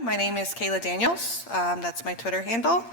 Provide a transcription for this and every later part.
My name is Kayla Daniels. That's my Twitter handle.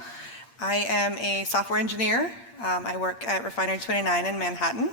I am a software engineer. I work at Refinery 29 in Manhattan,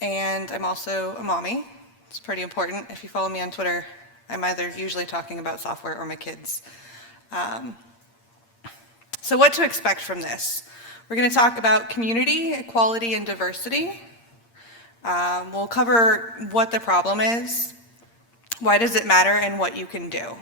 and I'm also a mommy. It's pretty important. If you follow me on Twitter, I'm either usually talking about software or my kids. So what to expect from this? We're going to talk about community, equality, and diversity. We'll cover what the problem is, why does it matter, and what you can do.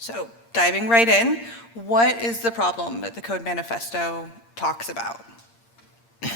So diving right in, what is the problem that the Code Manifesto talks about? This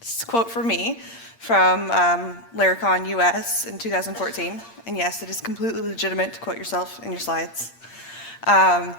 is a quote from me from Laricon US in 2014. And yes, it is completely legitimate to quote yourself in your slides. The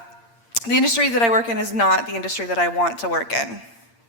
industry that I work in is not the industry that I want to work in.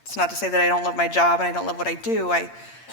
It's not to say that I don't love my job and I don't love what I do. I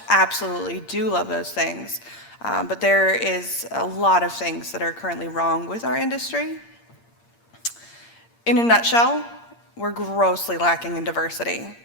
absolutely do love those things. But there is a lot of things that are currently wrong with our industry. In a nutshell, we're grossly lacking in diversity.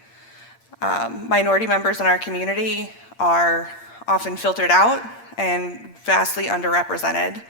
Minority members in our community are often filtered out and vastly underrepresented.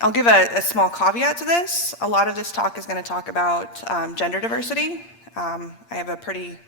I'll give a small caveat to this. A lot of this talk is going to talk about gender diversity. I have a pretty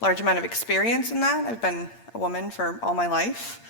large amount of experience in that. I've been a woman for all my life.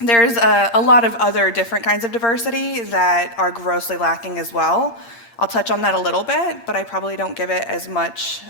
There's a lot of other different kinds of diversity that are grossly lacking as well. I'll touch on that a little bit, but I probably don't give it as much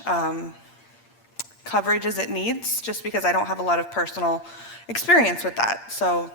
coverage as it needs, just because I don't have a lot of personal experience with that. So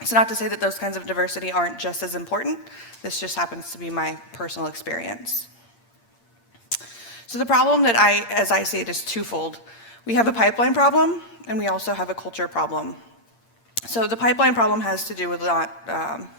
it's not to say that those kinds of diversity aren't just as important. This just happens to be my personal experience. So the problem that as I see it, is twofold. We have a pipeline problem, and we also have a culture problem. So the pipeline problem has to do with not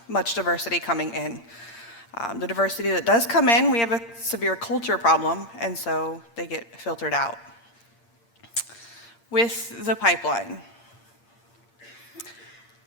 much diversity coming in. The diversity that does come in, we have a severe culture problem, and so they get filtered out. With the pipeline,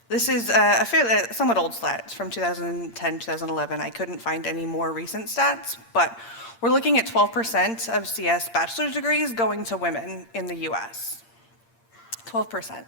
this is a somewhat old stat. It's from 2010, 2011. I couldn't find any more recent stats, but we're looking at 12% of CS bachelor's degrees going to women in the US. 12%.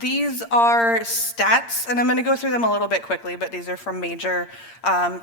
These are stats, and I'm going to go through them a little bit quickly, but these are from major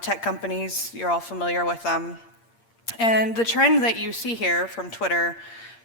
tech companies. You're all familiar with them. And the trend that you see here from Twitter,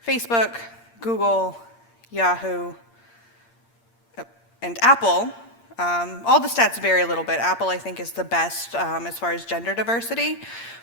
Facebook, Google, Yahoo, and Apple, all the stats vary a little bit. Apple, I think, is the best as far as gender diversity.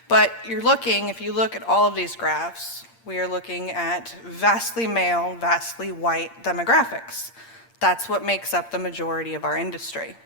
But if you look at all of these graphs, we are looking at vastly male, vastly white demographics. That's what makes up the majority of our industry.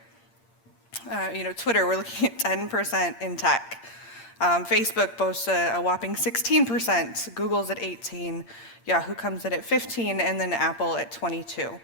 Twitter, we're looking at 10% in tech. Facebook boasts a whopping 16%. Google's at 18%. Yahoo comes in at 15%, and then Apple at 22%.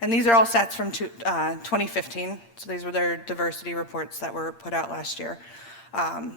And these are all stats from 2015. So these were their diversity reports that were put out last year.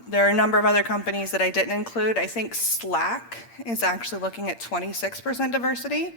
There are a number of other companies that I didn't include. I think Slack is actually looking at 26% diversity,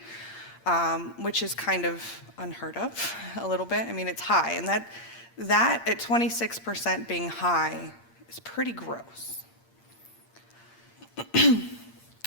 which is kind of unheard of a little bit. I mean, it's high, and that at 26% being high is pretty gross.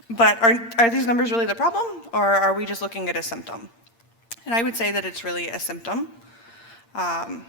But are these numbers really the problem, or are we just looking at a symptom? And I would say that it's really a symptom. And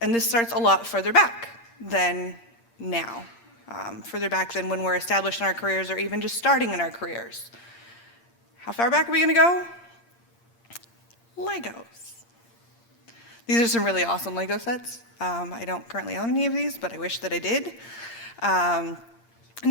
this starts a lot further back than now, further back than when we're established in our careers or even just starting in our careers. How far back are we going to go? Legos. These are some really awesome Lego sets. I don't currently own any of these, but I wish that I did. And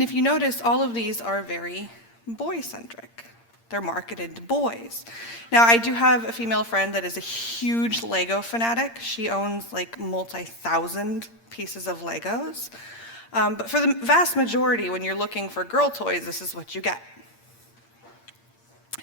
if you notice, all of these are very boy-centric. They're marketed to boys. Now, I do have a female friend that is a huge Lego fanatic. She owns like multi-thousand pieces of Legos. But for the vast majority, when you're looking for girl toys, this is what you get.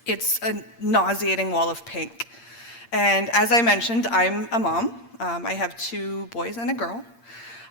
It's a nauseating wall of pink. And as I mentioned, I'm a mom. I have 2 boys and a girl.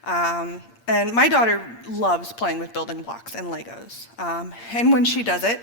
And my daughter loves playing with building blocks and Legos. And when she does it,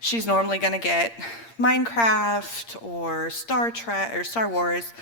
she's normally going to get Minecraft or Star Trek or Star Wars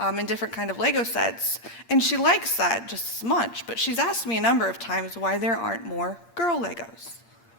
and different kind of Lego sets. And she likes that just as much, but she's asked me a number of times why there aren't more girl Legos,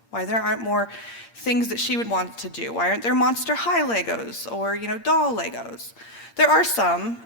why there aren't more things that she would want to do. Why aren't there Monster High Legos or, doll Legos? There are some,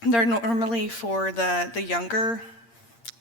They're normally for the younger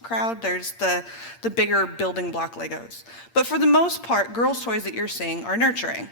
crowd. There's the bigger building block Legos. But for the most part, girls' toys that you're seeing are nurturing.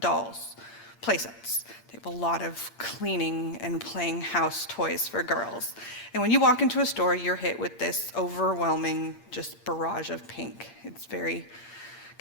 Dolls, playsets. They have a lot of cleaning and playing house toys for girls. And when you walk into a store, you're hit with this overwhelming just barrage of pink. It's very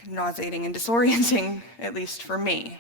nauseating and disorienting, at least for me.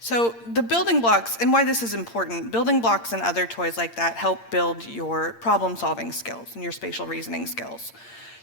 So the building blocks, and why this is important, building blocks and other toys like that help build your problem-solving skills and your spatial reasoning skills.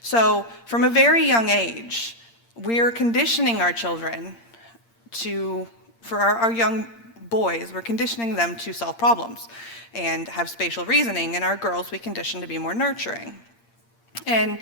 So from a very young age, we're conditioning our children for our young boys, we're conditioning them to solve problems and have spatial reasoning, and our girls we condition to be more nurturing. And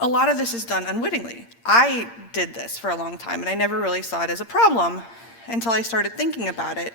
a lot of this is done unwittingly. I did this for a long time, and I never really saw it as a problem until I started thinking about it.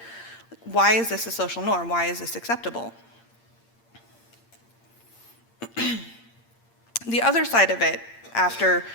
Why is this a social norm? Why is this acceptable? The other side of it, after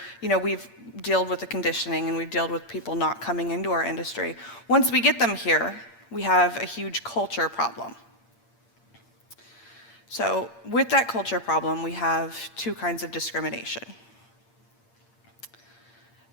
we've dealt with the conditioning and we've dealt with people not coming into our industry, once we get them here, we have a huge culture problem. So with that culture problem, we have two kinds of discrimination.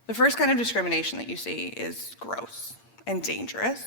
The first kind of discrimination that you see is gross and dangerous.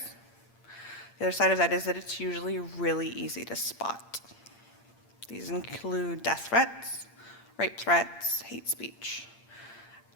The other side of that is that it's usually really easy to spot. These include death threats, rape threats, hate speech.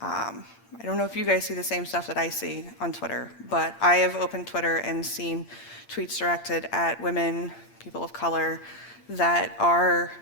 I don't know if you guys see the same stuff that I see on Twitter, but I have opened Twitter and seen tweets directed at women, people of color, that are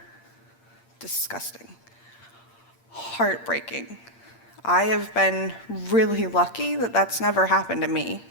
disgusting, heartbreaking. I have been really lucky that that's never happened to me.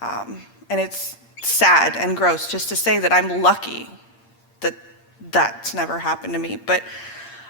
And it's sad and gross just to say that I'm lucky that that's never happened to me. But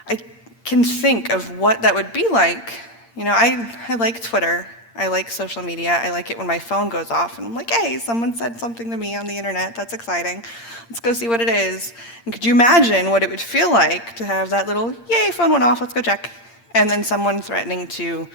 I can think of what that would be like. I like Twitter. I like social media. I like it when my phone goes off and I'm like, hey, someone said something to me on the internet. That's exciting. Let's go see what it is. And could you imagine what it would feel like to have that little, yay, phone went off, let's go check. And then someone threatening to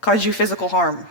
cause you physical harm,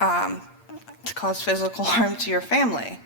to cause physical harm to your family,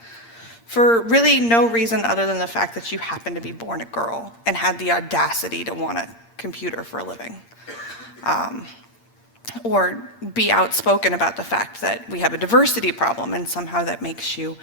for really no reason other than the fact that you happen to be born a girl and had the audacity to want a computer for a living. Or be outspoken about the fact that we have a diversity problem and somehow that makes you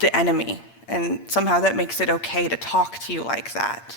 the enemy and somehow that makes it okay to talk to you like that.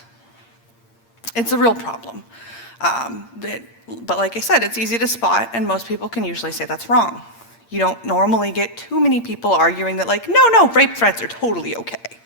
It's a real problem. But like I said, it's easy to spot and most people can usually say that's wrong. You don't normally get too many people arguing that no, rape threats are totally okay.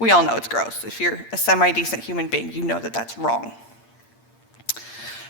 We all know it's gross. If you're a semi-decent human being, you know that that's wrong.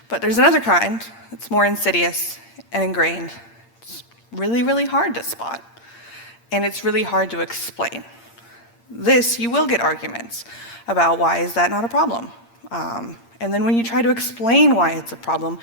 But there's another kind that's more insidious and ingrained. It's really, really hard to spot, and it's really hard to explain. This, you will get arguments about why is that not a problem. And then when you try to explain why it's a problem,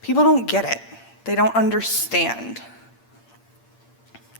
people don't get it. They don't understand.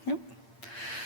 Nope.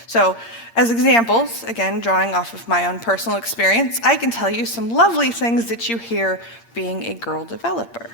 So as examples, again, drawing off of my own personal experience, I can tell you some lovely things that you hear being a girl developer.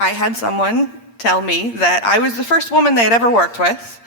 I had someone tell me that I was the first woman they had ever worked with,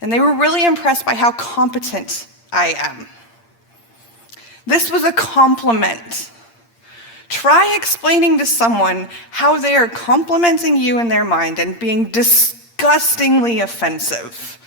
and they were really impressed by how competent I am. This was a compliment. Try explaining to someone how they are complimenting you in their mind and being disgustingly offensive.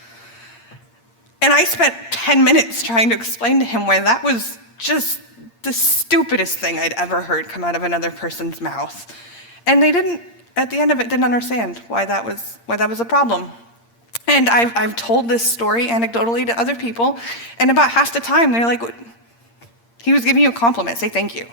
And I spent 10 minutes trying to explain to him why that was just the stupidest thing I'd ever heard come out of another person's mouth. And they didn't, at the end of it, didn't understand why that was a problem. And I've told this story anecdotally to other people, and about half the time they're like, he was giving you a compliment, say thank you.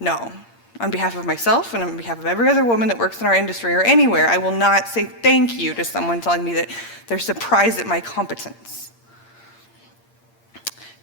No, on behalf of myself and on behalf of every other woman that works in our industry or anywhere, I will not say thank you to someone telling me that they're surprised at my competence.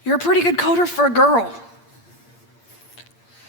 You're a pretty good coder for a girl.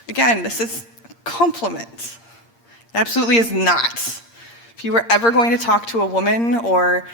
Again, this is a compliment. It absolutely is not. If you were ever going to talk to a woman or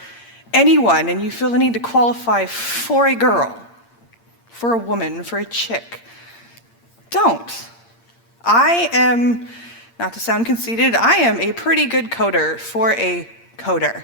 anyone and you feel the need to qualify for a girl, for a woman, for a chick, don't. I am, not to sound conceited, I am a pretty good coder for a coder.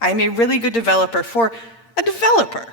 I'm a really good developer for a developer.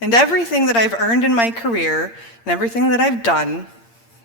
And everything that I've earned in my career and everything that I've done,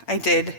I did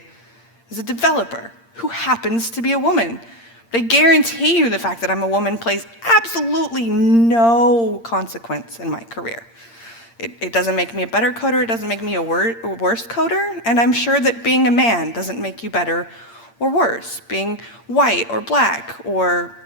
as a developer who happens to be a woman. But I guarantee you the fact that I'm a woman plays absolutely no consequence in my career. It doesn't make me a better coder, it doesn't make me a worse coder, and I'm sure that being a man doesn't make you better or worse. Being white or black or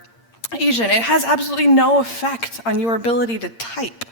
Asian, it has absolutely no effect on your ability to type.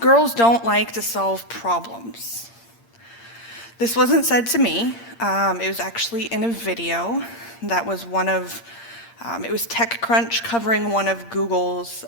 Girls don't like to solve problems. This wasn't said to me. It was actually in a video that was it was TechCrunch covering one of Google's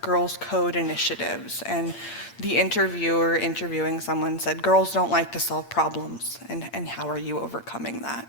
Girls Code initiatives, and the interviewer interviewing someone said, girls don't like to solve problems, and how are you overcoming that?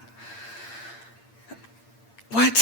What?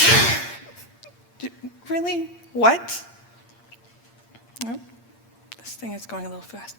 Really? What? Oh, this thing is going a little fast.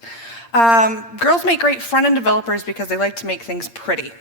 Girls make great front-end developers because they like to make things pretty.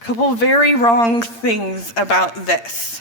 A couple very wrong things about this.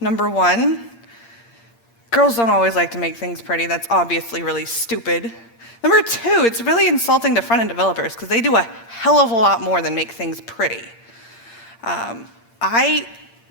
Number one, girls don't always like to make things pretty. That's obviously really stupid. Number two, it's really insulting to front-end developers because they do a hell of a lot more than make things pretty. I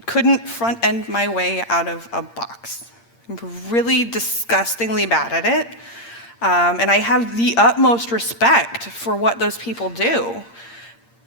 couldn't front-end my way out of a box. I'm really disgustingly bad at it. And I have the utmost respect for what those people do.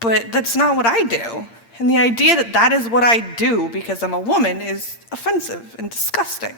But that's not what I do. And the idea that that is what I do because I'm a woman is offensive and disgusting.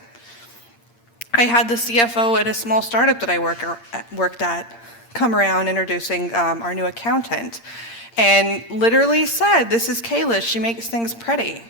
I had the CFO at a small startup that I worked at come around introducing our new accountant and literally said, this is Kayla, she makes things pretty.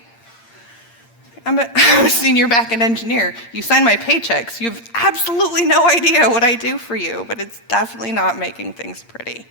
I'm a senior back-end engineer. You sign my paychecks. You have absolutely no idea what I do for you, but it's definitely not making things pretty.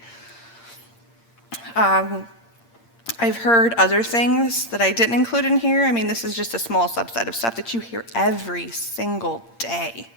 I've heard other things that I didn't include in here. I mean, this is just a small subset of stuff that you hear every single day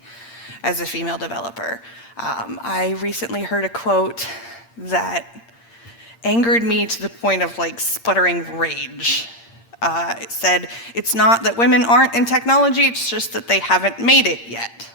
as a female developer. I recently heard a quote that angered me to the point of like sputtering rage. It said, it's not that women aren't in technology, it's just that they haven't made it yet.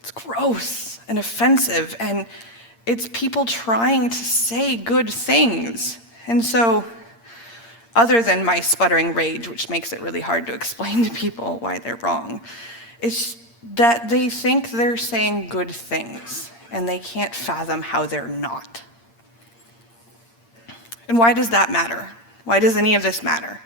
It's gross and offensive, and it's people trying to say good things. And so, other than my sputtering rage, which makes it really hard to explain to people why they're wrong, it's that they think they're saying good things, and they can't fathom how they're not. And why does that matter? Why does any of this matter?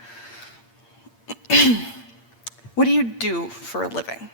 What do you do for a living?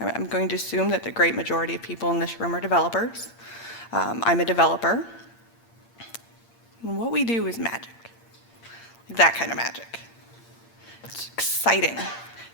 I'm going to assume that the great majority of people in this room are developers. I'm a developer. And what we do is magic. That kind of magic. It's exciting.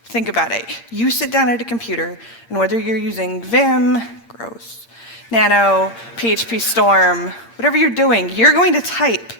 Think about it. You sit down at a computer, and whether you're using Vim, gross, Nano, PHP Storm, whatever you're doing, you're going to type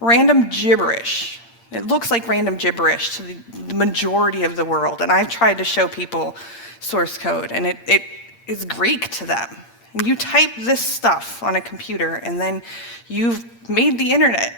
random gibberish. It looks like random gibberish to the majority of the world, and I've tried to show people source code, and it is Greek to them. And you type this stuff on a computer, and then you've made the internet.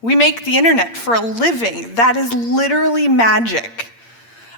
We make the internet for a living. That is literally magic.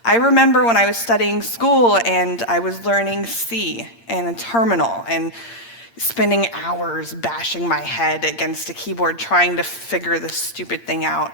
I remember when I was studying school, and I was learning C and a terminal, and spending hours bashing my head against a keyboard trying to figure this stupid thing out.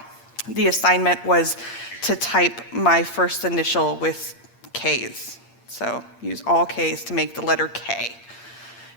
The assignment was to type my first initial with K's. So use all K's to make the letter K.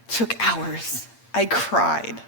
It took hours. I cried.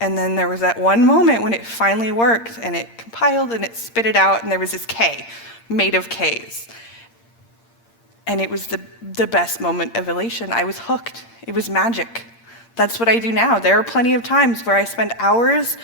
And then there was that one moment when it finally worked, and it compiled and it spit it out, and there was this K made of K's. And it was the best moment of elation. I was hooked. It was magic. That's what I do now. There are plenty of times where I spend hours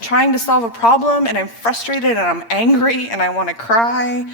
trying to solve a problem, and I'm frustrated, and I'm angry, and I want to cry,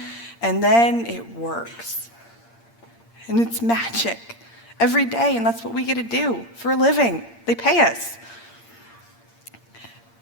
and then it works. And it's magic every day, and that's what we get to do for a living. They pay us.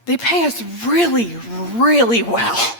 They pay us really, really well.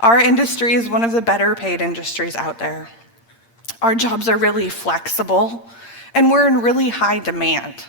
Our industry is one of the better paid industries out there. Our jobs are really flexible, and we're in really high demand.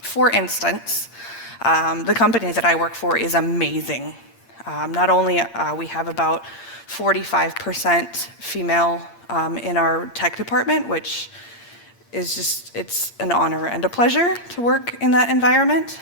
For instance, the company that I work for is amazing. Not only we have about 45% female in our tech department, which is just, it's an honor and a pleasure to work in that environment.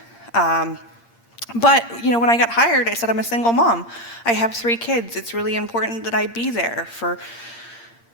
But, when I got hired, I said, I'm a single mom. I have 3 kids. It's really important that I be there for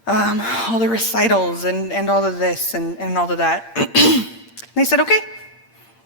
all the recitals and all of this and all of that. And they said, okay,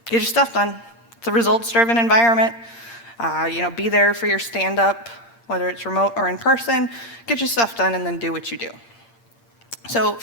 get your stuff done. It's a results-driven environment. Be there for your stand-up, whether it's remote or in person. Get your stuff done and then do what you do. So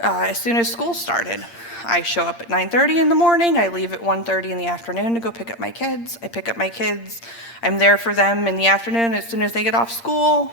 as soon as school started, I show up at 9:30 in the morning, I leave at 1:30 in the afternoon to go pick up my kids. I pick up my kids, I'm there for them in the afternoon. As soon as they get off school,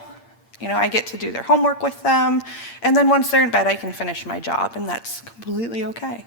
I get to do their homework with them. And then once they're in bed, I can finish my job, and that's completely okay.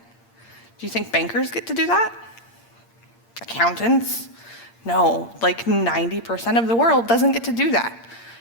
Do you think bankers get to do that? Accountants? No, like 90% of the world doesn't get to do that.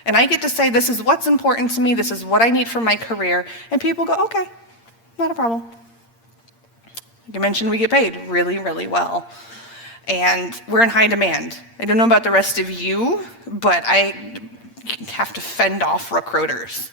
And I get to say, this is what's important to me, this is what I need for my career, and people go, okay, not a problem. Like I mentioned, we get paid really, really well. And we're in high demand. I don't know about the rest of you, but I have to fend off recruiters.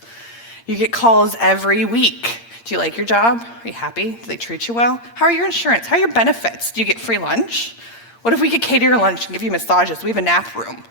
You get calls every week. Do you like your job? Are you happy? Do they treat you well? How are your insurance? How are your benefits? Do you get free lunch? What if we could cater your lunch and give you massages? We have a nap room.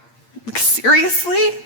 Like, seriously?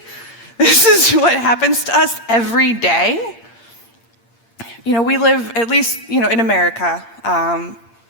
This is what happens to us every day? We live, at least, in America,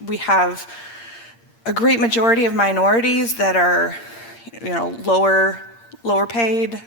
we have a great majority of minorities that are, lower paid.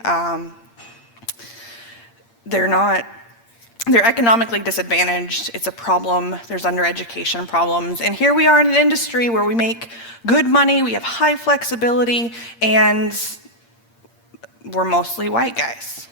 They're economically disadvantaged. It's a problem. There's undereducation problems. And here we are in an industry where we make good money, we have high flexibility, and we're mostly white guys.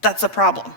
That's a problem.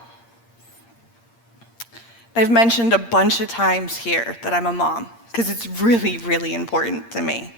I've mentioned a bunch of times here that I'm a mom, because it's really, really important to me.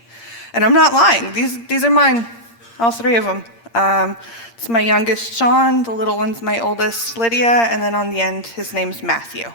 And I'm not lying. These are mine, all 3 of them. It's my youngest, Sean, the little one's my oldest, Lydia, and then on the end, his name's Matthew.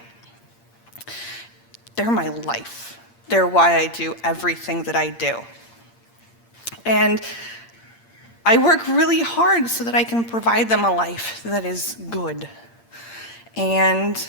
They're my life. They're why I do everything that I do. And I work really hard so that I can provide them a life that is good. And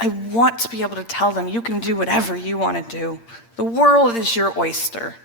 I want to be able to tell them, you can do whatever you want to do. The world is your oyster.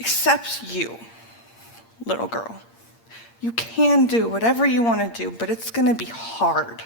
Except you, little girl. You can do whatever you want to do, but it's going to be hard.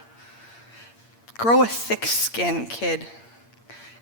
Grow a thick skin, kid.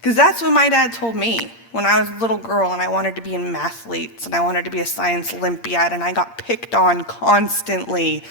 Because that's what my dad told me when I was a little girl and I wanted to be in mathletes and I wanted to be a science Olympiad and I got picked on constantly.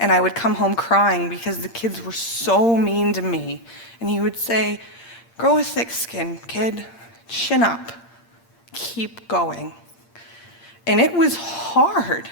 And I would come home crying because the kids were so mean to me. And he would say, grow a thick skin, kid. Chin up. Keep going. And it was hard.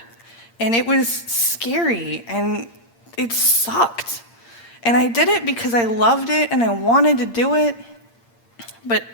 And it was scary. And it sucked. And I did it because I loved it and I wanted to do it. But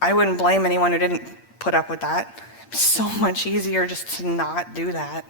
I wouldn't blame anyone who didn't put up with that. It's so much easier just to not do that.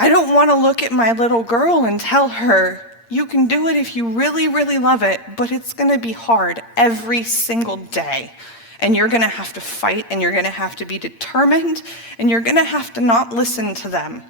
I don't want to look at my little girl and tell her, you can do it if you really, really love it, but it's going to be hard every single day. And you're going to have to fight, and you're going to have to be determined, and you're going to have to not listen to them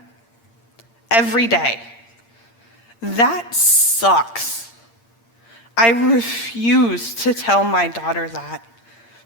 every day. That sucks. I refuse to tell my daughter that.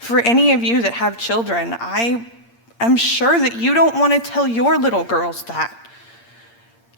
For any of you that have children, I'm sure that you don't want to tell your little girls that.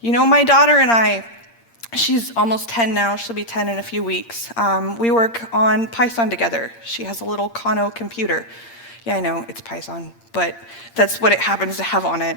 My daughter and I, she's almost 10 now, she'll be 10 in a few weeks. We work on Python together. She has a little Kano computer. Yeah, I know, it's Python, but that's what it happens to have on it.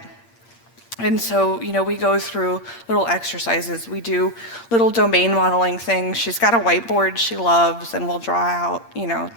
And so, we go through little exercises. We do little domain modeling things. She's got a whiteboard she loves, and we'll draw out,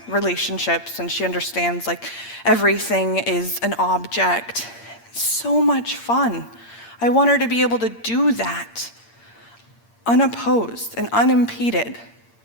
relationships, and she understands, everything is an object. It's so much fun. I want her to be able to do that unopposed and unimpeded.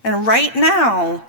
And right now,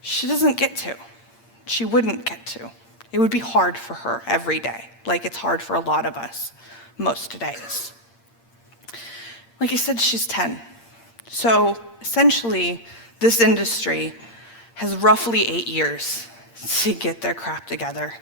she doesn't get to. She wouldn't get to. It would be hard for her every day, like it's hard for a lot of us most days. Like I said, she's 10. So essentially, this industry has roughly 8 years to get their crap together.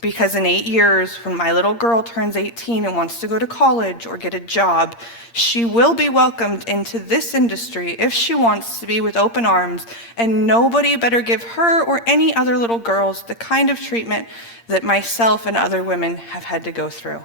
Because in 8 years, when my little girl turns 18 and wants to go to college or get a job, she will be welcomed into this industry if she wants to be with open arms, and nobody better give her or any other little girls the kind of treatment that myself and other women have had to go through.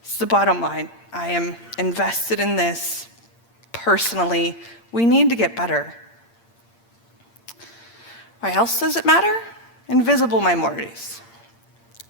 It's the bottom line. I am invested in this personally. We need to get better. Why else does it matter? Invisible minorities.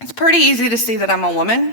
It's pretty easy to see that I'm a woman.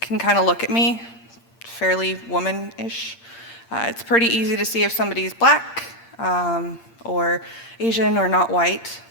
Can kind of look at me, fairly woman-ish. It's pretty easy to see if somebody's black or Asian or not white.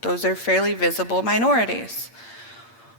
Those are fairly visible minorities.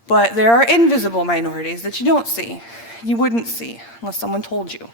But there are invisible minorities that you don't see, you wouldn't see unless someone told you.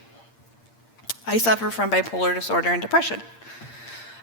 I suffer from bipolar disorder and depression.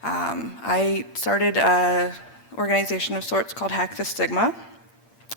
I started an organization of sorts called Hack the Stigma,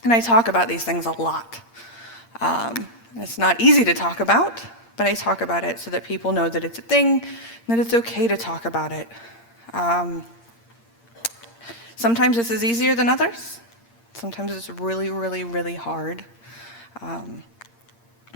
and I talk about these things a lot. It's not easy to talk about, but I talk about it so that people know that it's a thing and that it's okay to talk about it. Sometimes this is easier than others. Sometimes it's really, really, really hard.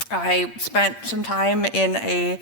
I spent some time in a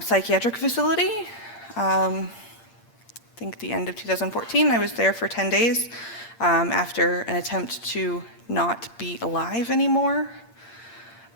psychiatric facility. I think the end of 2014, I was there for 10 days after an attempt to not be alive anymore.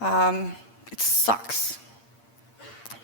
It sucks.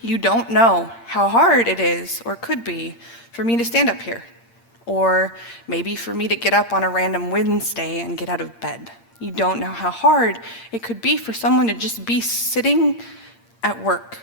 You don't know how hard it is or could be for me to stand up here, or maybe for me to get up on a random Wednesday and get out of bed. You don't know how hard it could be for someone to just be sitting at work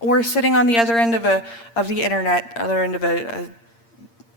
or sitting on the other end of the internet, other end of a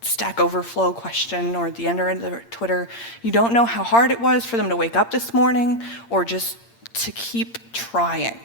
Stack Overflow question, or the other end of Twitter. You don't know how hard it was for them to wake up this morning or just to keep trying.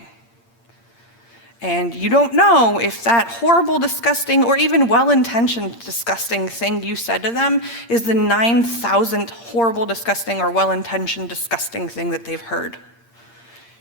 And you don't know if that horrible, disgusting, or even well-intentioned, disgusting thing you said to them is the 9,000th horrible, disgusting, or well-intentioned, disgusting thing that they've heard. You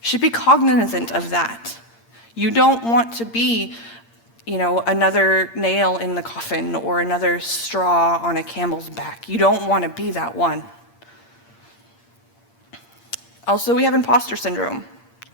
should be cognizant of that. You don't want to be, another nail in the coffin or another straw on a camel's back. You don't want to be that one. Also, we have imposter syndrome,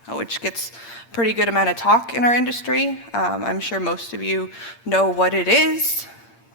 which gets a pretty good amount of talk in our industry. I'm sure most of you know what it is.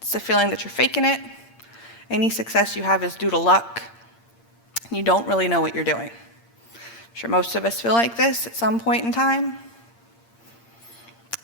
It's the feeling that you're faking it. Any success you have is due to luck. You don't really know what you're doing. I'm sure most of us feel like this at some point in time.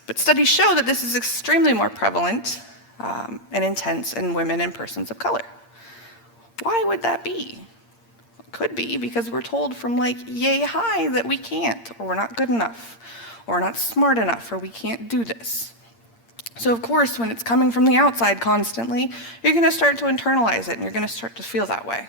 But studies show that this is extremely more prevalent and intense in women and persons of color. Why would that be? It could be because we're told from yay high that we can't, or we're not good enough, or we're not smart enough, or we can't do this. So of course, when it's coming from the outside constantly, you're going to start to internalize it, and you're going to start to feel that way.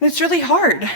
And it's really hard.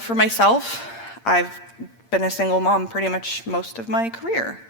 For myself, I've been a single mom pretty much most of my career.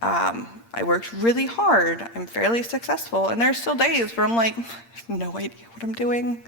I worked really hard. I'm fairly successful, and there's still days where I'm like, I have no idea what I'm doing.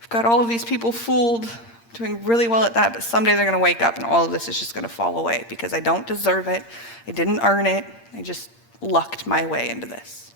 I've got all of these people fooled, doing really well at that, but someday they're going to wake up and all of this is just going to fall away because I don't deserve it. I didn't earn it. I just lucked my way into this.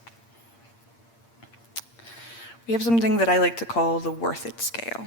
We have something that I like to call the worth it scale.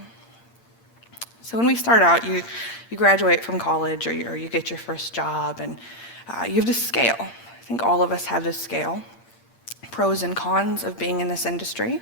So when we start out, you graduate from college or you get your first job, and you have this scale. I think all of us have this scale. Pros and cons of being in this industry.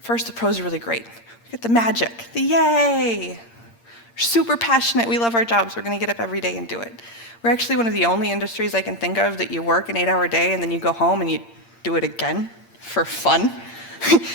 First, the pros are really great. We get the magic, the yay. We're super passionate, we love our jobs, we're going to get up every day and do it. We're actually one of the only industries I can think of that you work an 8-hour day and then you go home and you do it again for fun.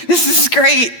This is great.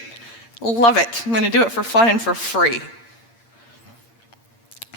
Love it. I'm going to do it for fun and for free.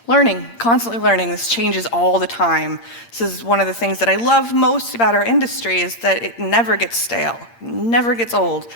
Learning, constantly learning. This changes all the time. This is one of the things that I love most about our industry, is that it never gets stale, never gets old.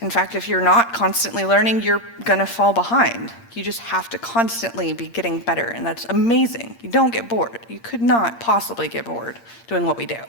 In fact, if you're not constantly learning, you're gonna fall behind. You just have to constantly be getting better, and that's amazing. You don't get bored. You could not possibly get bored doing what we do.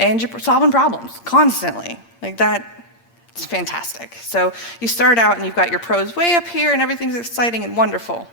And you're solving problems constantly. It's fantastic. So you start out and you've got your pros way up here and everything's exciting and wonderful.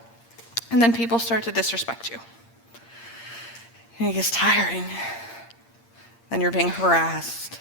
And then people start to disrespect you. And it gets tiring. Then you're being harassed.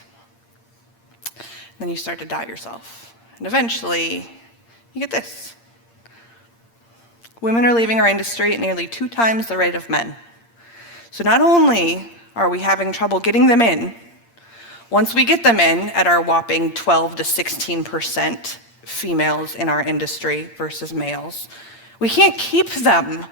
Then you start to doubt yourself. And eventually, you get this. Women are leaving our industry at nearly 2 times the rate of men. So not only are we having trouble getting them in, once we get them in at our whopping 12 to 16% females in our industry versus males, we can't keep them.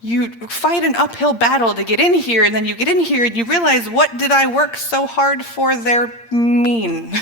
You fight an uphill battle to get in here, and then you get in here and you realize, what did I work so hard for? They're mean.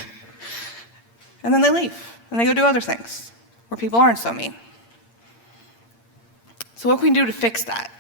And then they leave, and they go do other things where people aren't so mean. So what can we do to fix that?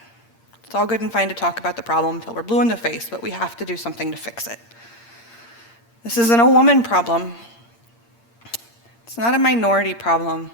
It's all good and fine to talk about the problem until we're blue in the face, but we have to do something to fix it. This isn't a woman problem. It's not a minority problem.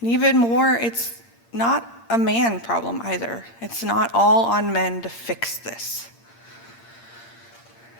And even more, it's not a man problem either. It's not all on men to fix this.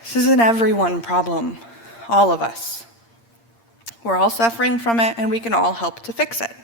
This is an everyone problem, all of us. We're all suffering from it, and we can all help to fix it.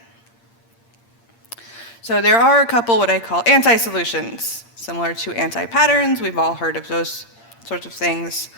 So there are a couple what I call anti-solutions, similar to anti-patterns. We've all heard of those sorts of things.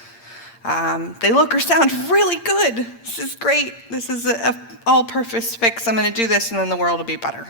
They look or sound really good. This is great. This is an all-purpose fix. I'm going to do this, and then the world will be better.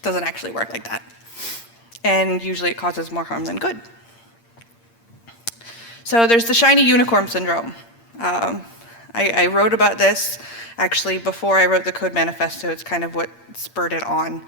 Doesn't actually work like that. And usually it causes more harm than good. So there's the shiny unicorn syndrome. I wrote about this actually before I wrote the Code Manifesto. It's kind of what spurred it on.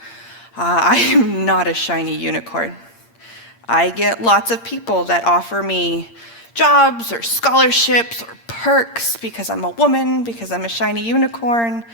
I am not a shiny unicorn. I get lots of people that offer me jobs or scholarships or perks because I'm a woman, because I'm a shiny unicorn.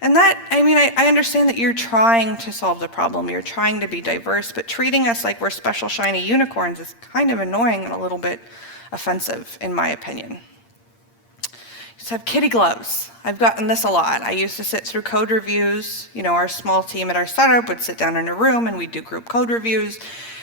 And that, I understand that you're trying to solve the problem, you're trying to be diverse, but treating us like we're special shiny unicorns is kind of annoying and a little bit offensive, in my opinion. Just have kitty gloves. I've gotten this a lot. I used to sit through code reviews. Our small team at our startup would sit down in a room and we'd do group code reviews.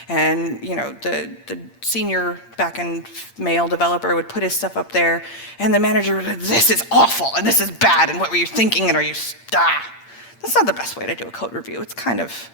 And the senior back-end male developer would put his stuff up there, and the manager would, this is awful, and this is bad, and what were you thinking, and are you, That's not the best way to do a code review. It's kind of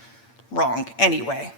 wrong anyway.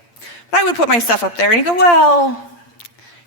But I would put my stuff up there, and he'd go, well,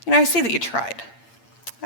I see that you tried.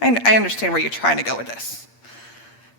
I understand where you're trying to go with this.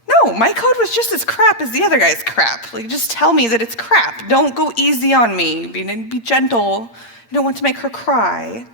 No, my code was just as crap as the other guy's crap. Just tell me that it's crap. Don't go easy on me. Be gentle. You don't want to make her cry.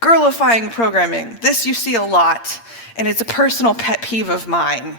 Girlifying programming. This you see a lot, and it's a personal pet peeve of mine.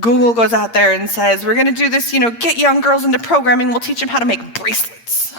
Google goes out there and says, we're going to do this, get young girls into programming, we'll teach them how to make bracelets.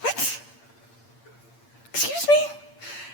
What? Excuse me?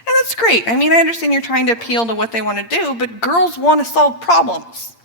And that's great. I understand you're trying to appeal to what they want to do, but girls want to solve problems.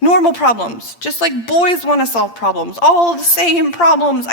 Normal problems, just like boys want to solve problems, all the same problems.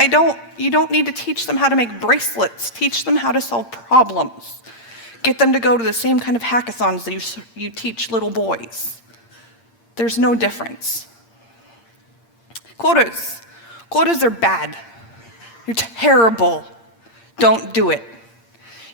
You don't need to teach them how to make bracelets. Teach them how to solve problems. Get them to go to the same kind of hackathons that you teach little boys. There's no difference. Quotas. Quotas are bad. You're terrible. Don't do it.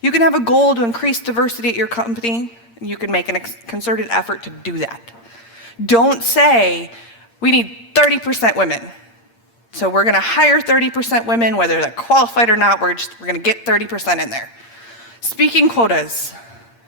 You can have a goal to increase diversity at your company, and you can make a concerted effort to do that. Don't say, we need 30% women. So we're going to hire 30% women, whether they're qualified or not, we're going to get 30% in there. Speaking quotas,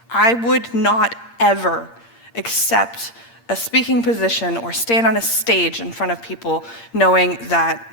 I would not ever accept a speaking position or stand on a stage in front of people knowing that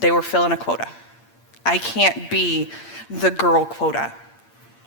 they were filling a quota. I can't be the girl quota.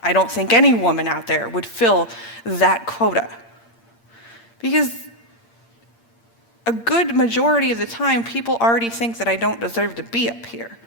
I don't think any woman out there would fill that quota. Because a good majority of the time, people already think that I don't deserve to be up here.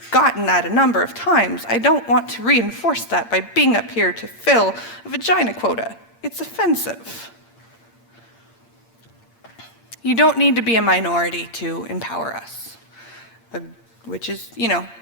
I've gotten that a number of times. I don't want to reinforce that by being up here to fill a vagina quota. It's offensive. You don't need to be a minority to empower us, which is,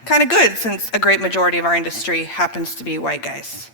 kind of good since a great majority of our industry happens to be white guys.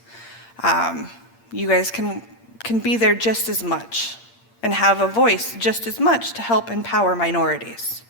You guys can be there just as much and have a voice just as much to help empower minorities.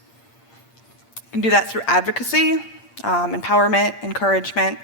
You can do that through advocacy, empowerment, encouragement.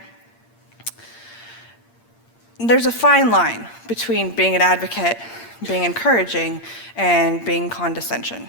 There's a fine line between being an advocate, being encouraging, and being condescending.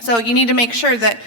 So you need to make sure that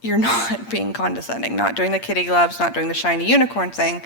you're not being condescending, not doing the kitty gloves, not doing the shiny unicorn thing.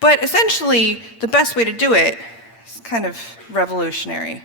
But essentially, the best way to do it is kind of revolutionary.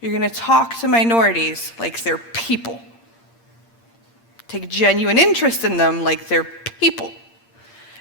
You're going to talk to minorities like they're people. Take genuine interest in them like they're people.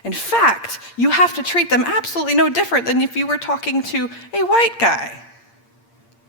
In fact, you have to treat them absolutely no different than if you were talking to a white guy.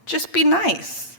Just be nice.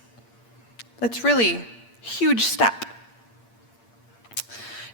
That's really a huge step.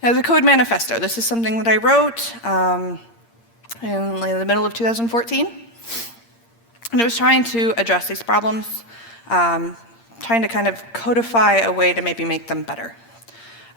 Now, the Code Manifesto. This is something that I wrote in the middle of 2014. And it was trying to address these problems, trying to kind of codify a way to maybe make them better.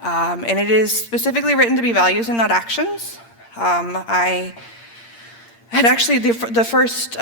And it is specifically written to be values and not actions. I had actually, the first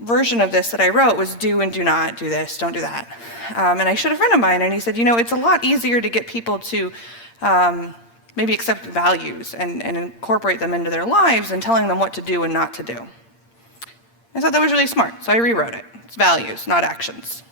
version of this that I wrote was do and do not, do this, don't do that. And I showed a friend of mine, and he said, you know, it's a lot easier to get people to maybe accept values and incorporate them into their lives than telling them what to do and not to do. I thought that was really smart, so I rewrote it. It's values, not actions.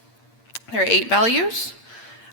There are 8 values.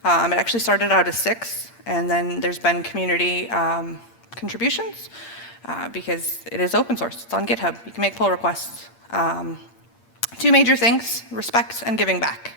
It actually started out as 6, and then there's been community contributions because it is open source. It's on GitHub. You can make pull requests. 2 major things, respect and giving back.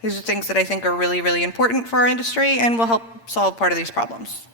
These are things that I think are really, really important for our industry and will help solve part of these problems.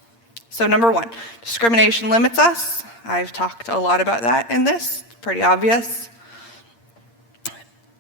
So number 1, discrimination limits us. I've talked a lot about that in this. It's pretty obvious.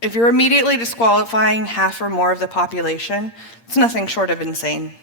If you're immediately disqualifying half or more of the population, it's nothing short of insane.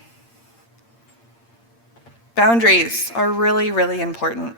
Boundaries are really, really important.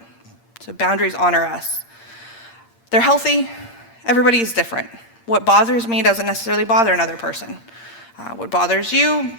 So boundaries honor us. They're healthy. Everybody is different. What bothers me doesn't necessarily bother another person. What bothers you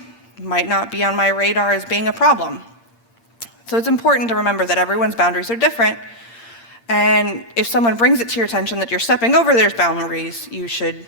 might not be on my radar as being a problem. So it's important to remember that everyone's boundaries are different. And if someone brings it to your attention that you're stepping over their boundaries, you should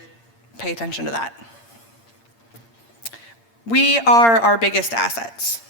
pay attention to that. We are our biggest assets.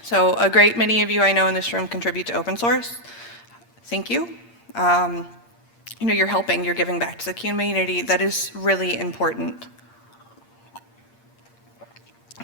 So a great many of you I know in this room contribute to open source. Thank you. You know, you're helping, you're giving back to the community. That is really important.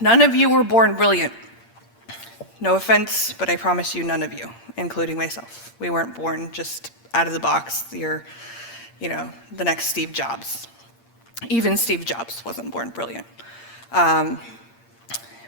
None of you were born brilliant. No offense, but I promise you none of you, including myself. We weren't born just out of the box. You're, you know, the next Steve Jobs. Even Steve Jobs wasn't born brilliant.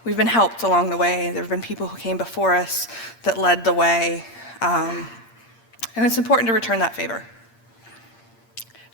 We've been helped along the way. There have been people who came before us that led the way. And it's important to return that favor.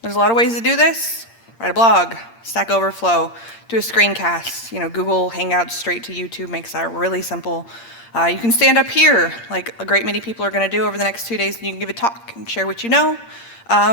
There's a lot of ways to do this. Write a blog, Stack Overflow, do a screencast. You know, Google Hangouts straight to YouTube makes that really simple. You can stand up here, like a great many people are going to do over the next 2 days, and you can give a talk and share what you know.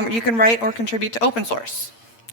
You can write or contribute to open source.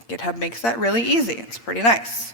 GitHub makes that really easy. It's pretty nice.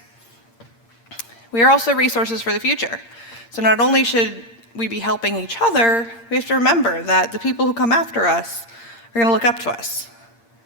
We are also resources for the future. So not only should we be helping each other, we have to remember that the people who come after us are going to look up to us.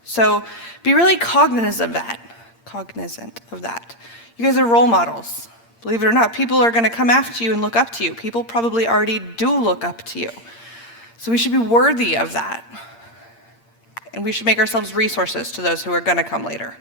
So be really cognizant of that. You guys are role models. Believe it or not, people are going to come after you and look up to you. People probably already do look up to you. So we should be worthy of that. And we should make ourselves resources to those who are going to come later.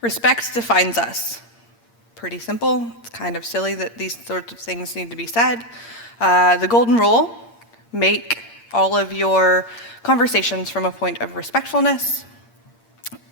Respect defines us. Pretty simple. It's kind of silly that these sorts of things need to be said. The golden rule, make all of your conversations from a point of respectfulness.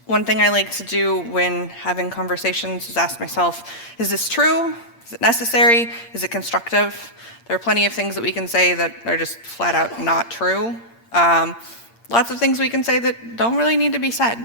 One thing I like to do when having conversations is ask myself, is this true? Is it necessary? Is it constructive? There are plenty of things that we can say that are just flat out not true. Lots of things we can say that don't really need to be said.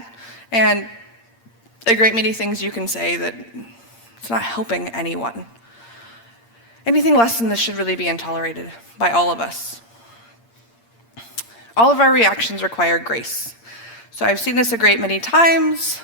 And a great many things you can say that it's not helping anyone. Anything less than this should really be intolerated by all of us. All of our reactions require grace. So I've seen this a great many times.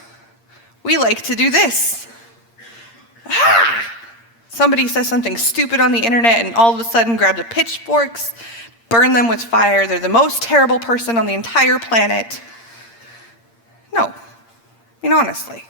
We like to do this. Somebody says something stupid on the internet and all of a sudden grab the pitchforks, burn them with fire. They're the most terrible person on the entire planet. No, I mean, honestly.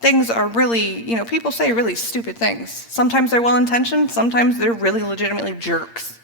Things are really, you know, people say really stupid things. Sometimes they're well-intentioned, sometimes they're really legitimately jerks.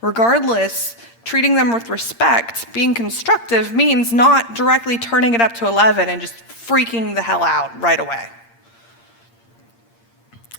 Regardless, treating them with respect, being constructive, means not directly turning it up to 11 and just freaking the hell out right away.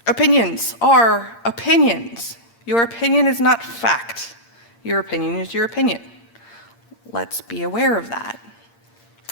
Opinions are opinions. Your opinion is not fact. Your opinion is your opinion. Let's be aware of that.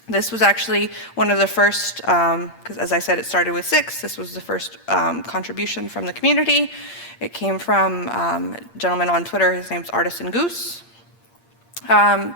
This was actually one of the first, because as I said, it started with 6. This was the first contribution from the community. It came from a gentleman on Twitter. His name's Artisan Goose.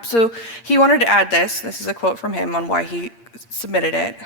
So he wanted to add this. This is a quote from him on why he submitted it,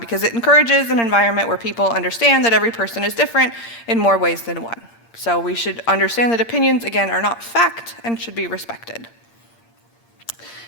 because it encourages an environment where people understand that every person is different in more ways than one. So we should understand that opinions, again, are not fact and should be respected.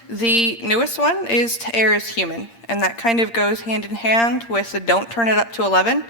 The newest one is to err is human, and that kind of goes hand in hand with the don't turn it up to 11.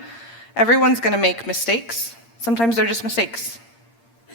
Everyone's going to make mistakes. Sometimes they're just mistakes.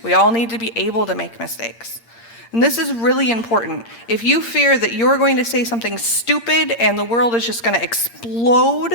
We all need to be able to make mistakes. And this is really important. If you fear that you're going to say something stupid and the world is just going to explode,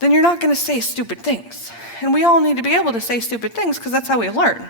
then you're not going to say stupid things. And we all need to be able to say stupid things because that's how we learn.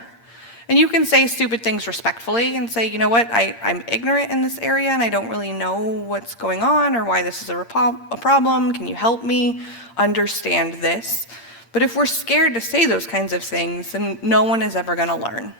And you can say stupid things respectfully and say, you know what, I'm ignorant in this area and I don't really know what's going on or why this is a problem. Can you help me understand this? But if we're scared to say those kinds of things, then no one is ever going to learn.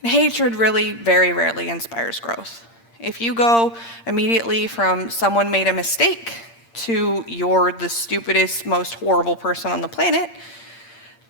And hatred really very rarely inspires growth. If you go immediately from someone made a mistake to you're the stupidest, most horrible person on the planet,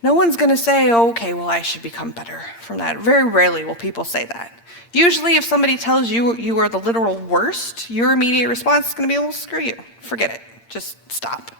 no one's going to say, oh, okay, well, I should become better from that. Very rarely will people say that. Usually if somebody tells you you are the literal worst, your immediate response is going to be, well, screw you. Forget it. Just stop.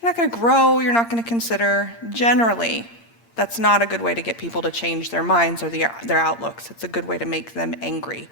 You're not going to grow. You're not going to consider. Generally, that's not a good way to get people to change their minds or their outlooks. It's a good way to make them angry.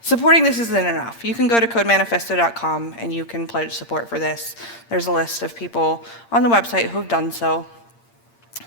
Supporting this isn't enough. You can go to codemanifesto.com and you can pledge support for this. There's a list of people on the website who have done so.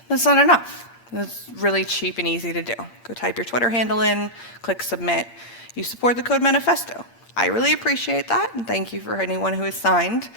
That's not enough. It's really cheap and easy to do. Go type your Twitter handle in, click submit. You support the Code Manifesto. I really appreciate that, and thank you for anyone who has signed,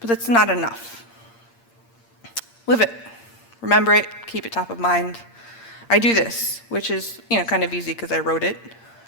but that's not enough. Live it. Remember it. Keep it top of mind. I do this, which is, kind of easy because I wrote it.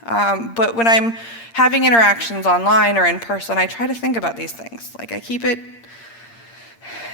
But when I'm having interactions online or in person, I try to think about these things. Like I keep it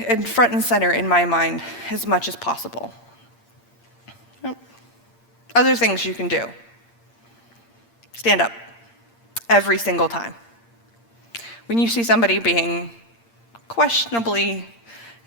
in front and center in my mind as much as possible. Other things you can do. Stand up every single time. When you see somebody being questionably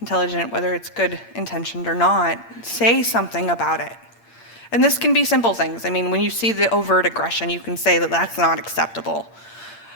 intelligent, whether it's good intentioned or not, say something about it. And this can be simple things. I mean, when you see the overt aggression, you can say that that's not acceptable.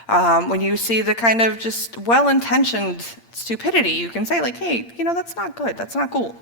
When you see the kind of just well-intentioned stupidity, you can say like, hey, that's not good. That's not cool.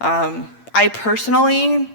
I personally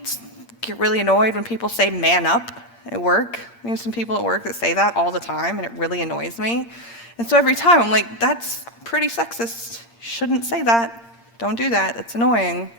get really annoyed when people say man up at work. Some people at work that say that all the time, and it really annoys me. And so every time I'm like, that's pretty sexist. Shouldn't say that. Don't do that. It's annoying.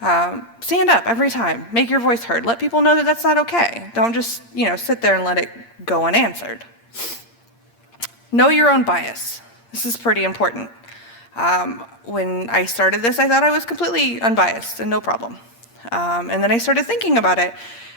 Stand up every time. Make your voice heard. Let people know that that's not okay. Don't just, sit there and let it go unanswered. Know your own bias. This is pretty important. When I started this, I thought I was completely unbiased and no problem. And then I started thinking about it.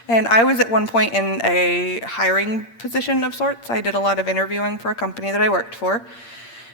And I was at one point in a hiring position of sorts. I did a lot of interviewing for a company that I worked for.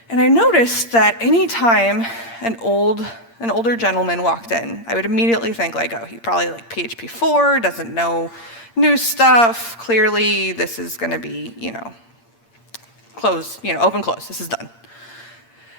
And I noticed that anytime an older gentleman walked in, I would immediately think like, oh, he's probably like PHP 4, doesn't know new stuff. Clearly, this is going to be, close, open, close. This is done.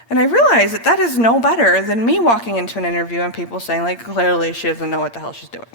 And I realized that that is no better than me walking into an interview and people saying like, clearly she doesn't know what the hell she's doing.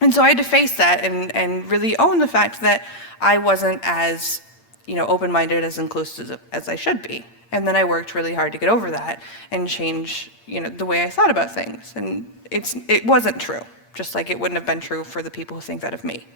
And so I had to face that and really own the fact that I wasn't as, open-minded, as inclusive as I should be. And then I worked really hard to get over that and change, the way I thought about things. And it wasn't true, just like it wouldn't have been true for the people who think that of me.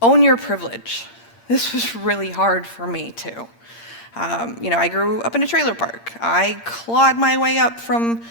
Own your privilege. This was really hard for me too. I grew up in a trailer park. I clawed my way up from,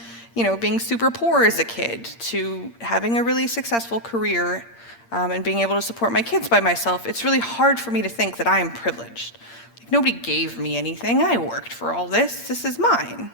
being super poor as a kid to having a really successful career and being able to support my kids by myself. It's really hard for me to think that I am privileged. Like, nobody gave me anything. I worked for all this. This is mine.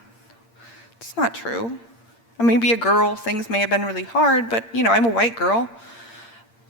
It's not true. I may be a girl. Things may have been really hard, but, I'm a white girl.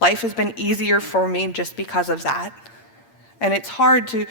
Life has been easier for me just because of that. And it's hard to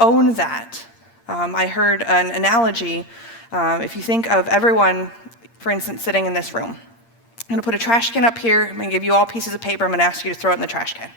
own that. I heard an analogy. If you think of everyone, for instance, sitting in this room, I'm going to put a trash can up here. I'm going to give you all pieces of paper. I'm going to ask you to throw it in the trash can.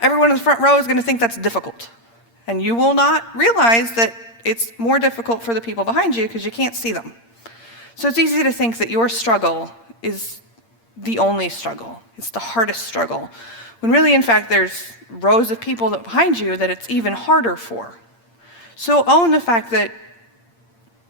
everyone in the front row is going to think that's difficult. And you will not realize that it's more difficult for the people behind you because you can't see them. So it's easy to think that your struggle is the only struggle. It's the hardest struggle. When really, in fact, there's rows of people behind you that it's even harder for. So own the fact that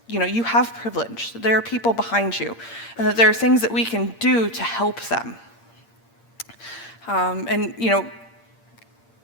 you have privilege, that there are people behind you, and that there are things that we can do to help them.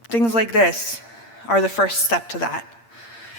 Things like this are the first step to that.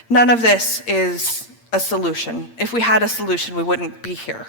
None of this is a solution. If we had a solution, we wouldn't be here.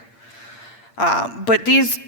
But these,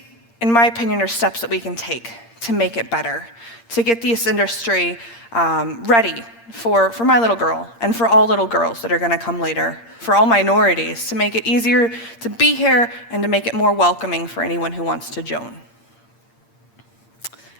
in my opinion, are steps that we can take to make it better, to get this industry ready for my little girl and for all little girls that are going to come later, for all minorities, to make it easier to be here and to make it more welcoming for anyone who wants to join.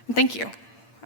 And thank you.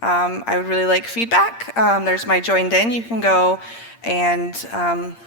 I would really like feedback. There's my joined in. You can go and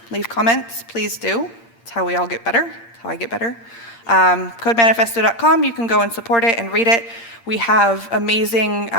leave comments. Please do. It's how we all get better. It's how I get better. CodeManifesto.com. You can go and support it and read it. We have amazing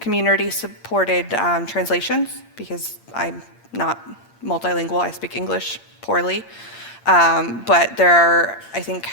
community-supported translations because I'm not multilingual. I speak English poorly. But there are, I think,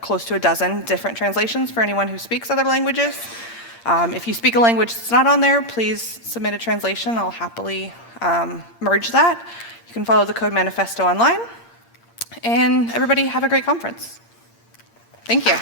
close to a dozen different translations for anyone who speaks other languages. If you speak a language that's not on there, please submit a translation. I'll happily merge that. You can follow the Code Manifesto online. And everybody have a great conference. Thank you.